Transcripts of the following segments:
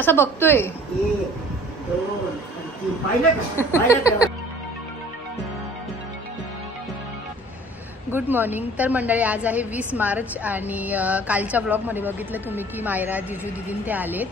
कसा बघतोय. Good morning. तर मंडळी आज आहे 20 मार्च आणि कालच्या ब्लॉगमध्ये बघितलं तुम्ही की मायरा जिजू दिदीन ते आलेत.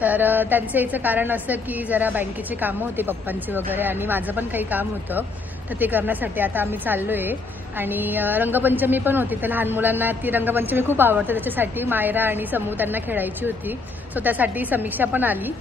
तर त्यांचं याचं कारण असं की जरा बँकेचे कामं होते पप्पांचे वगैरे आणि माझं पण काही काम होतं तर ते करण्यासाठी आता आम्ही चाललोय. आणि रंगपंचमी पण होती तर लहान मुलांना ती रंगपंचमी खूप आवडते त्याच्यासाठी मायरा आणि समू त्यांना खेळायची होती. सो त्यासाठी समीक्षा पण आली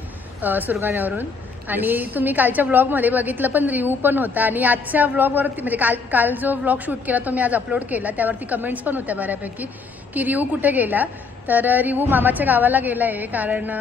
सुरगाण्यावरून. आणि तुम्ही कालच्या ब्लॉगमध्ये बघितलं पण रिव्ह्यू पण होता आणि आजच्या ब्लॉगवरती म्हणजे काल जो ब्लॉग शूट केला तो मी आज अपलोड केला त्यावरती कमेंट्स पण होत्या बऱ्यापैकी की रिव्ह्यू कुठे गेला. तर रिव्ह्यू मामाच्या गावाला गेलाय कारण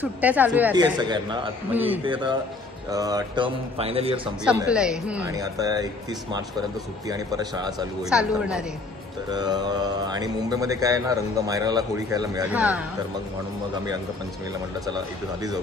सुट्ट्या चालू आहे सगळ्यांना. म्हणजे टर्म फायनल इयर संपलंय आणि आता 31 मार्च पर्यंत सुट्टी आणि परत शाळा चालू होणार आहे. तर आणि मुंबईमध्ये काय ना रंग मायराला होळी खेळायला मिळाली नाही तर म्हणून मग आम्ही रंगपंचमीला म्हटलं चला इथून आधी जाऊ.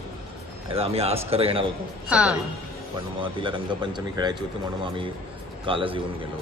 आम्ही आज खरं येणार होतो पण मग तिला रंगपंचमी खेळायची होती म्हणून आम्ही कालच येऊन गेलो.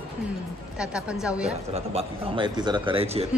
आता आपण जाऊया. तर आता बाकी कामं आहेत ती जरा करायची आहेत.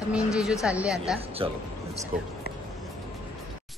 तर मी जिजू चालले आता. चलो लेट्स गो.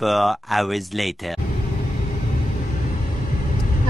4 hours later.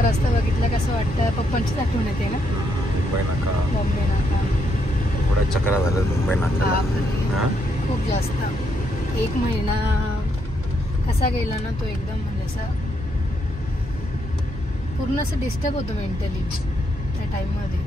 रस्ता बघितला कसं वाटतं पप्पांचीच आठवण येते ना. मुंबई नाका बॉम्बे नाका थोड्या चक्रा झाल्या मुंबई नाका खूप जास्त. 1 महिना कसा गेला ना तो एकदम म्हणजे असं पूर्ण असं डिस्टर्ब होतो मेंटली त्या टाइममध्ये.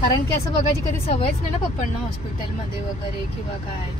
कारण की असं बघायची कधी सवयच नाही ना पप्पांना हॉस्पिटलमध्ये वगैरे किंवा काय.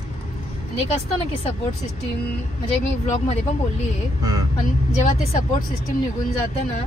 आणि एक असतं ना की सपोर्ट सिस्टीम म्हणजे मी व्लॉगमध्ये पण बोलली आहे पण जेव्हा ते सपोर्ट सिस्टीम निघून जातं ना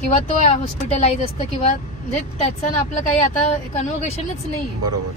किंवा तो हॉस्पिटलाइज असतं किंवा म्हणजे त्याचं ना आपलं काही आता कन्व्होकेशनच नाही बरोबर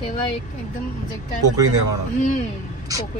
तेव्हा एकदम म्हणजे काय पोकळी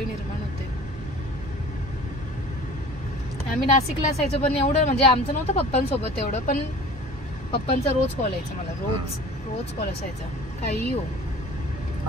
निर्माण होते. आम्ही नाशिकला असायचो पण एवढं म्हणजे आमचं नव्हतं पप्पांसोबत एवढं पण पप्पांचा रोज कॉल यायचा मला रोज कॉल असायचा काही हो.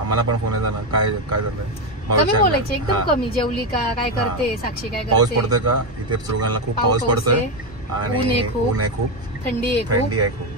आम्हाला पण फोन येतात ना काय काय झालंय कमी बोलायचे एकदम कमी. जेवली का काय करते साक्षी काय करते पाऊस पडतोय का इथे सुरगाणला खूप पाऊस पडतोय आणि ऊन आहे खूप थंडी आहे खूप.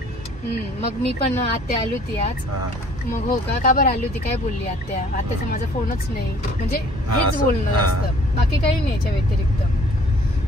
मग मी पण आत्या आली होती आज. मग हो का बरं आली होती काय बोलली आत्याचा माझा फोनच नाही म्हणजे हेच बोलणं असतं बाकी काही नाही याच्या व्यतिरिक्त.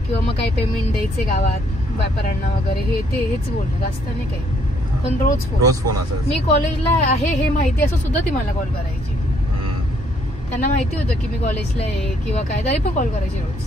किंवा मग काही पेमेंट द्यायचे गावात व्यापाऱ्यांना वगैरे हेच बोलणं जास्त नाही काही. पण रोज फोन मी कॉलेजला आहे हे माहिती असं सुद्धा ती मला कॉल करायची. त्यांना माहिती होतं की मी कॉलेजला आहे किंवा काय तरी पण कॉल करायची रोज.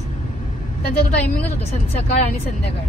त्यांचा तो टायमिंगच होता सकाळ आणि संध्याकाळ.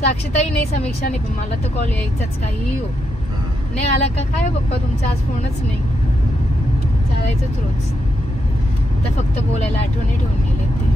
साक्षीताई नाही समीक्षा नाही पण मला तर कॉल यायचाच काहीही हो. नाही आला का काय पप्पा तुमचा आज फोनच नाही चालायचंच रोज. आता फक्त बोलायला आठवणी ठेवून गेले ते.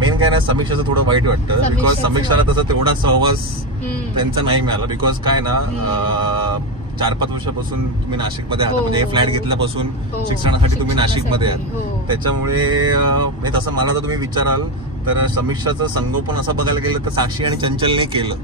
मेन काय नाही समीक्षाचं थोडं वाईट वाटतं बिकॉज समीक्षाला तसं तेवढा सहवास त्यांचा नाही मिळाला. बिकॉज काय ना 4-5 वर्षापासून तुम्ही नाशिकमध्ये आहात म्हणजे फ्लॅट घेतल्यापासून शिक्षणासाठी तुम्ही नाशिकमध्ये आहात त्याच्यामुळे तसं मला जर तुम्ही विचाराल तर समीक्षाचं संगोपन असं बघायला गेलं तर साक्षी आणि चंचलने केलं.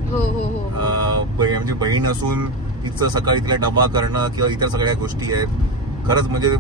म्हणजे बहीण असून तिचं सकाळी तिला डबा करणं किंवा इतर सगळ्या गोष्टी आहेत खरंच म्हणजे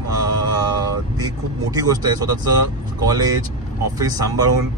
ती खूप मोठी गोष्ट आहे. स्वतःचं कॉलेज ऑफिस सांभाळून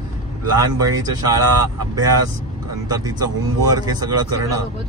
लहान बहिणीच्या शाळा अभ्यास नंतर तिचं होमवर्क हे सगळं करणं.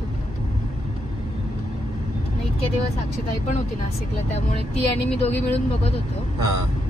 इतके दिवस साक्षीताई पण होती नाशिकला त्यामुळे ती आणि मी दोघी मिळून बघत होतो.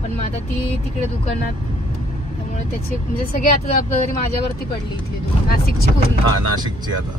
पण मग आता ती तिकडे दुकानात त्यामुळे त्याची म्हणजे सगळी आता जबाबदारी माझ्यावरती पडली इथली नाशिकची पूर्ण. नाशिकची आता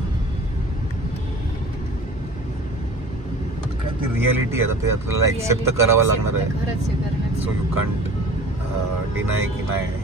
काय ती रियालिटी आता ते आपल्याला एक्सेप्ट करावं लागणार आहे. खरंच आहे करणार. सो यू कांट डिनाय की नाही.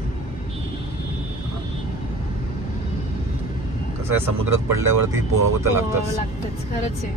कसं आहे समुद्रात पडल्यावरती पोहावं तर लागतच खरंच आहे.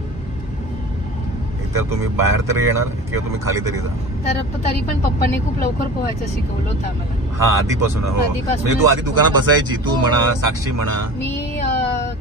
एकतर तुम्ही बाहेर तरी येणार किंवा तुम्ही खाली तरी जाणार. तरी पण पप्पांनी खूप लवकर पोहायचं शिकवलं होतं आम्हाला. आधीपासून म्हणजे तू आधी दुकानात बसायची तू म्हणा साक्षी म्हणा. मी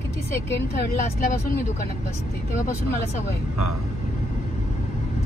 किती 2nd 3rd ला असल्यापासून मी दुकानात बसते तेव्हापासून मला सवय.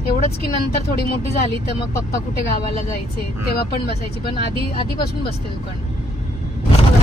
एवढंच की नंतर थोडी मोठी झाली तर मग पप्पा कुठे गावाला जायचे तेव्हा पण बसायची पण आधीपासून बसते दुकान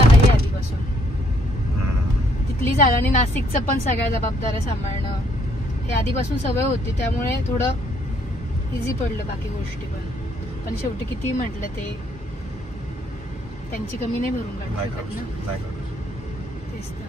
आहे आधीपासून. तिथली झालं आणि नाशिकचं पण सगळ्या जबाबदाऱ्या सांभाळणं हे आधीपासून सवय होती त्यामुळे थोडं इझी पडलं बाकी गोष्टी. पण शेवटी किती म्हटलं ते त्यांची कमी नाही भरून काढू शकत ना. तेच तर.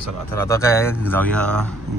चला तर आता काय जाऊया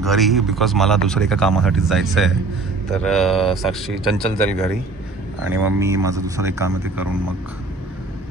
घरी बिकॉज मला दुसऱ्या एका कामासाठी जायचं आहे. तर साक्षी चंचल जाईल घरी आणि मग मी माझं दुसरं एक काम आहे ते करून मग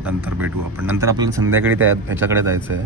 नंतर भेटू आपण. नंतर आपल्याला संध्याकाळी ह्याच्याकडे जायचं आहे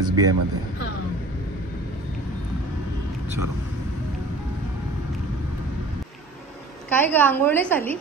SBI मध्ये. चलो. काय ग आंघोळ नाही झाली?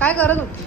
काय करत होती?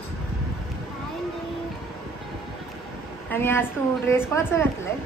आणि आज तू ड्रेस कोणाचा घातलाय?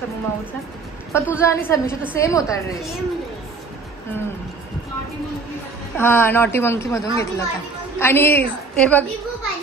समू माऊचा. पण तुझा आणि समीक्षा तर सेम होता ड्रेस. हा नॉटी मंकी मधून घेतला होता. आणि ते बघ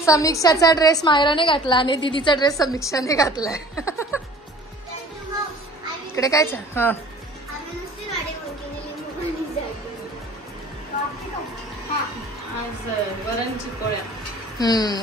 समीक्षाचा ड्रेस मायराने घातला आणि दीदीचा ड्रेस समीक्षाने घातलाय. इकडे काय हा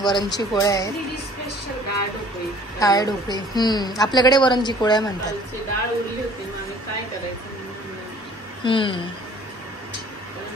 वरणची पोळ्या आहेत. डाळ ढोकळी. आपल्याकडे वरणची पोळ्या म्हणतात. डाळ उरली होती मग काय करायचं.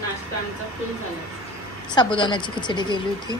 नाश्ता आमचा फुल झाला. साबुदाण्याची खिचडी केली होती.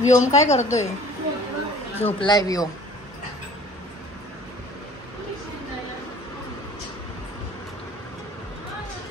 व्योम काय करतोय? झोपलाय व्योम.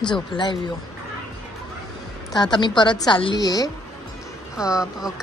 झोपलाय व्योम. तर आता मी परत चालली आहे.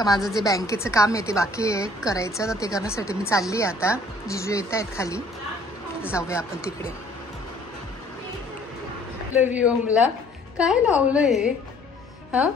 माझं जे बँकेचं काम आहे ते बाकी आहे करायचं, तर ते करण्यासाठी मी चालली आहे आता. जिजू येत आहेत खाली, जाऊया आपण तिकडे. व्योमला काय लावलं हे? हा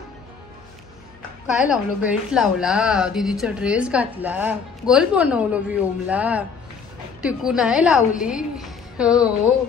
काय लावलं? बेल्ट लावला, दीदीचा ड्रेस घातला, गोल बनवलं व्योमला, टिकू नाही लावली. हो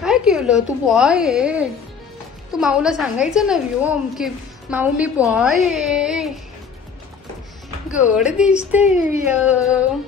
काय केलं? तू बॉय आहे. तू माऊला सांगायचं ना व्योम की माऊ मी बॉय आहे. गोड दिसते व्योम.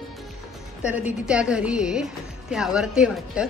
तर दीदी त्या घरी आहे, ते आवरते वाटतं.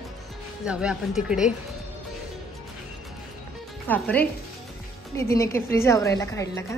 जाऊया आपण तिकडे. बापरे, दीदीने के फ्रीज आवरायला काढलं का?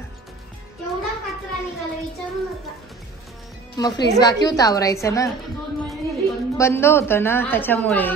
मग फ्रीज बाकी होतं आवरायचं ना, बंद होतं ना त्याच्यामुळे.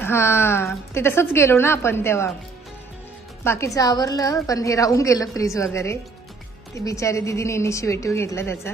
हा ते तसंच गेलो ना आपण तेव्हा. बाकीचं आवरलं पण हे राहून गेलं फ्रीज वगैरे. ते बिचारी दीदीने इनिशिएटिव्ह घेतला त्याचा.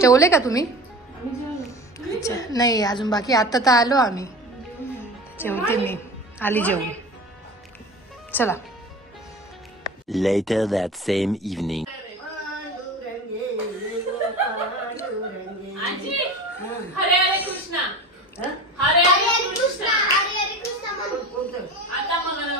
जेवले का तुम्ही? अच्छा नाही अजून बाकी. आता तर आलो आम्ही. जेवते मी, आली जेवून. चला. Later that same evening. Hare Hare Krishna. Hare Hare Krishna. आता मला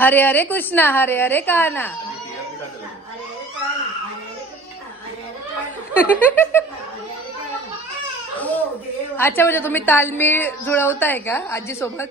हरे हरे कृष्णा हरे हरे कान्हा. अच्छा म्हणजे तुम्ही तालमीळ जुळवताय का आजी सोबत?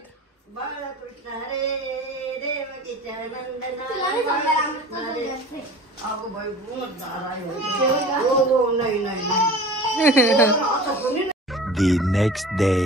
The next day.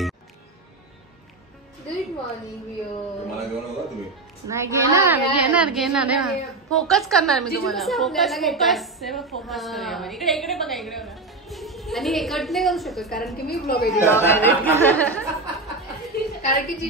Good morning नाही घेणार. फोकस करणार मी तुम्हाला. फोकस करूया. इकडे इकडे बघा, इकडे बघा. आणि हे कट नाही करू शकत कारण की मी ब्लॉग एडिट कारण की तू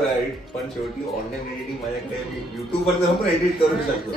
एडिट पण शेवटी ऑनलाईन एडिटिंग माझ्याकडे युट्यूब वर जाऊन एडिट करू शकतो.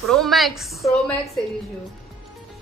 प्रो मॅक्स आहे जिजू.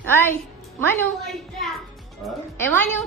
हाय मनू. ए मनू.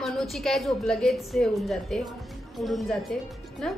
मनूची काय झोप लगेच हे होऊन जाते, उडून जाते ना.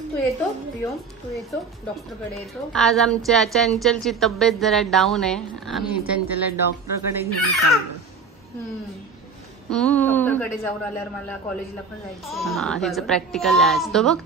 तू येतो व्योम, तू येतो डॉक्टरकडे येतो. आज आमच्या चंचलची तब्येत जरा डाऊन आहे. आम्ही चंचलला डॉक्टरकडे घेऊन चाललो. डॉक्टरकडे जाऊन आल्यावर मला कॉलेजला पण जायचं. हा तिचं प्रॅक्टिकल आहे आज. तो बघ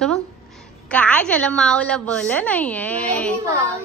काय झालं. माऊला बल नाहीये.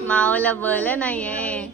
माऊला बल नाहीये.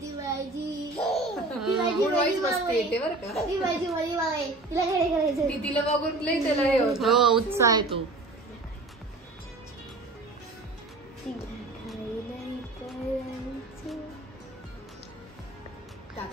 तिला बघून लई त्याला हे होतं. हो उत्साह आहे तो.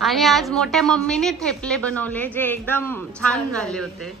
आणि आज मोठ्या मम्मीने थेपले बनवले जे एकदम छान झाले होते.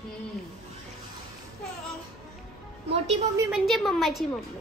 मोठी मम्मी म्हणजे मम्माची मम्मी.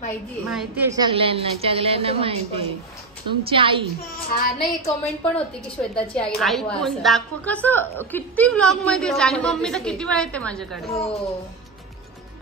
माहितीये सगळ्यांना माहितीये. तुमची आई. हा नाही कमेंट पण होती की श्वेताची आई कोण दाखव. कसं किती व्लॉग मध्ये आणि मम्मी तर किती वेळा येते माझ्याकडे.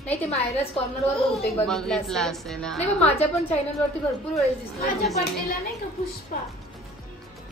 नाही ते मायराज कॉर्नरवर बहुतेक बघितलं असेल. नाही मग माझ्या पण चॅनल वरती भरपूर वेळेस दिसलं. माझ्या पडलेला नाही का पुष्पा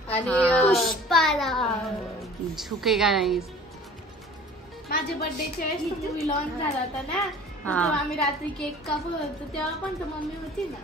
आणि पुष्पाला झुकेगा नाही. माझ्या बर्थडेच्या वेळेस मूवी लॉन्च झाला होता ना, तेव्हा आम्ही रात्री केक कापत होतो तेव्हा पण तर मम्मी होती ना.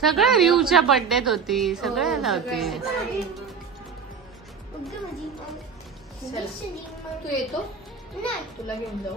सगळ्या रिव्हच्या बर्थडेत होती, सगळ्याला होती. तू येतो तुला घेऊन जाऊ.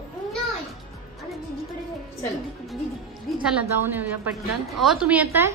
चला जाऊन येऊया पटकन. ओ तुम्ही येताय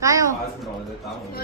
काय हो?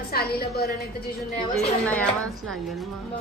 सालीला बरं नाही तर जिजून यावंच लागेल. मग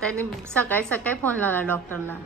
त्यांनी सकाळी सकाळी फोन लावला डॉक्टरला.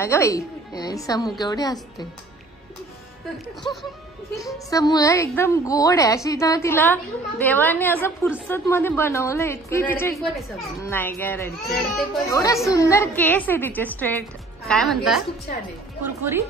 अगं बाई समू केवढी असते. समू एकदम गोड आहे अशी ना, तिला देवाने असं फुरसत मध्ये बनवलं. इतकी तिचे नाही गॅरंटी. एवढं सुंदर केस आहे तिचे स्ट्रेट. काय म्हणतात खूप छान आहे. कुरकुरी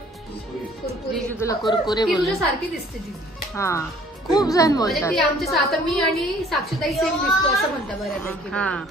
तुला कुरकुरी बोल सारखी दिसते ती. हा खूप जण बोलतात. आता मी आणि साक्षीताई सेम दिसतो असं म्हणतात बऱ्यापैकी. हा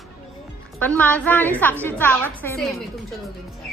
पण माझा आणि साक्षीचा आवाज सेम आहे तुमच्या दोघींचा.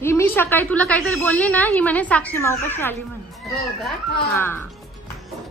ही मी सकाळी तुला काहीतरी बोलली ना, ही म्हणे साक्षी माऊ कशी आली म्हणे. हो का? हा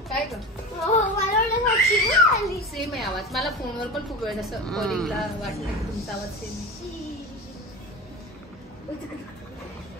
काय कर सेम आहे आवाज. मला फोनवर पण खूप वेळ असं कॉलिंगला वाटलं की तुमचा आवाज सेम आहे.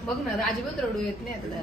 बघ ना अजिबात रडू येत नाही आता.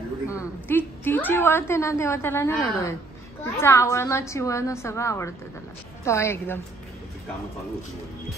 ती चिवळते ना तेव्हा त्याला नाही रडू येत. तिचं आवळणं चिवळणं सगळं आवडतं त्याला. एकदम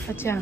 अच्छा.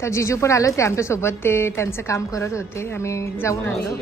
तर जिजू पण आले होते आमच्या सोबत. ते त्यांचं काम करत होते. आम्ही जाऊन आलो.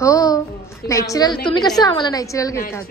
हो नॅचरल. तुम्ही कसं आम्हाला नॅचरल घेतात.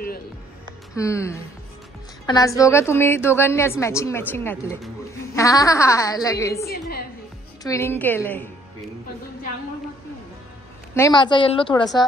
पण आज तुम्ही दोघांनी आज मॅचिंग घातले. हा लगेच ट्विनिंग केलंय. नाही माझा येल्लो थोडासा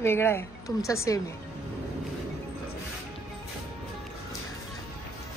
वेगळा आहे, तुमचा सेम आहे.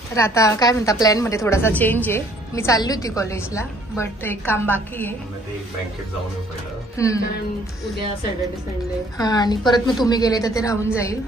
तर आता काय म्हणता प्लॅन मध्ये थोडासा चेंज आहे. मी चालली होती कॉलेजला बट एक काम बाकी आहे. उद्या सॅटर्डे संडे. हा आणि परत मग तुम्ही गेले तर ते राहून जाईल.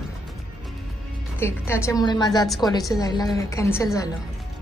ते त्याच्यामुळे माझं आज कॉलेजचं जायला कॅन्सल झालं.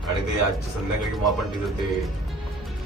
आणि ते आजच्या संध्याकाळी आपण तिथं ते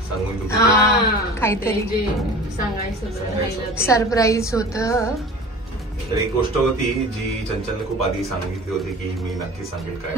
सांगून काहीतरी सरप्राईज होतं. तर एक गोष्ट होती जी चंचलने खूप आधी सांगितली होती की मी नक्की सांगेल काय.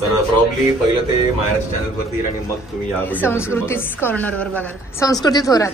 तर प्रॉब्ली पहिलं ते मायराच्या चॅनल वरती आणि मग तुम्ही या संस्कृती कॉर्नरवर बघा. संस्कृती थोरात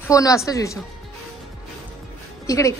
फोन वाजतो जुजू इकडे.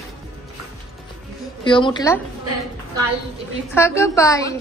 यो मुठला ग बाई.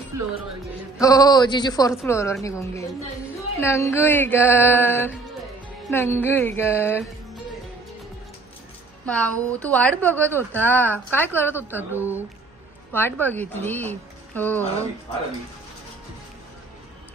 हो जिजू 4th फ्लोअरवर निघून गेल. नंगुई ग माऊ तू वाट बघत होता. काय करत होता तू? वाट बघितली. हो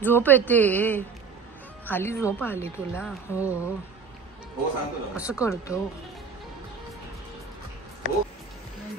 झोप येते. आली झोप आली तुला. हो असं करतो.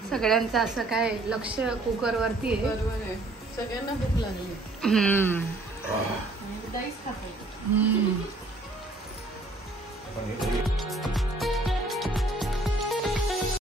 सगळ्यांचं असं काय लक्ष कुकर वरती आहे. सगळ्यांना भूक लागली. हम्म